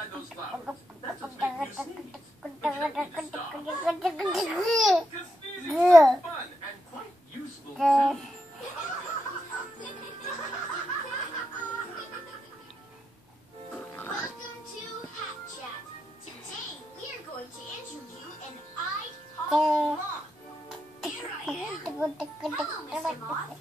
inside those flowers. That's what's making you sneeze. But you don't need to stop. Because sneezing is fun and quite useful too. Welcome to Hat Chat. Today we're going to interview an iHeart Moth. Here I am. Hello, Mr. Moth.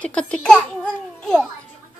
Tika tika.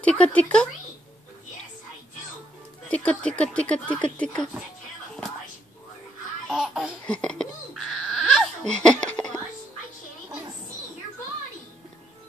Tika tika. Yes, I do. Tika tika tika tika tika. Camouflage or hide. So camouflage, I can't even see your body.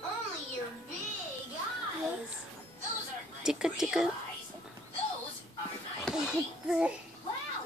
Only your big eyes. Those are my Tika tika. eyes. Those are my wow,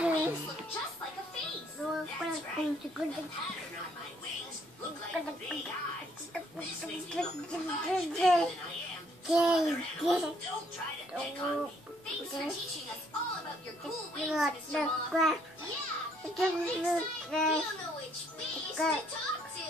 your wings look just like a face. That's right. The pattern on my wings look like big eyes. This makes me look much bigger than I am. Don't try to pick on me. Thanks for teaching us all about your cool wings, Mr. Moth. Yeah, and next we'll know which face to talk to.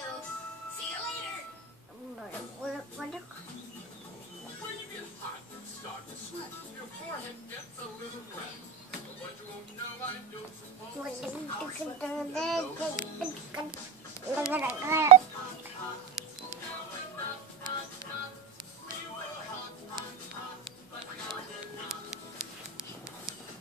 See you later. When you get hot and start to sweat, your forehead gets a little wet. But what you won't know, I don't suppose, is how sweat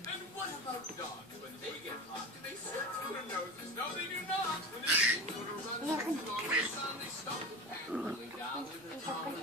And what about dogs? When they get hot, do they sit through their noses? No, they do not. When they see water running along the sun, they stop and rolling down with their tongue.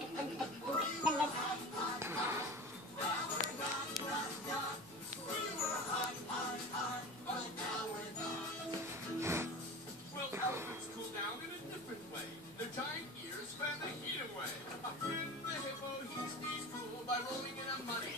Well, elephants cool down in a different way. Their giant ears fan the heat away. A fin the hippo, he stays cool by rolling in a muddy.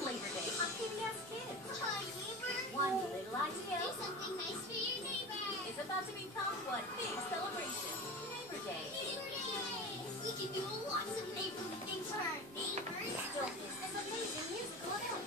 Labor Day on PBS Kids. Hi, neighbor. One little idea Do something nice for your neighbor. is about to become one big celebration. Labor Day. Neighbor Day. We can do lots of neighborly things for our neighbors. Don't miss this amazing musical event.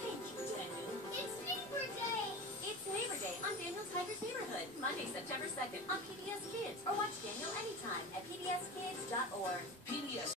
Thank you, Daniel. It's Neighbor Day. It's Labor Day on Daniel Tiger's Neighborhood, Monday, September 2nd on PBS.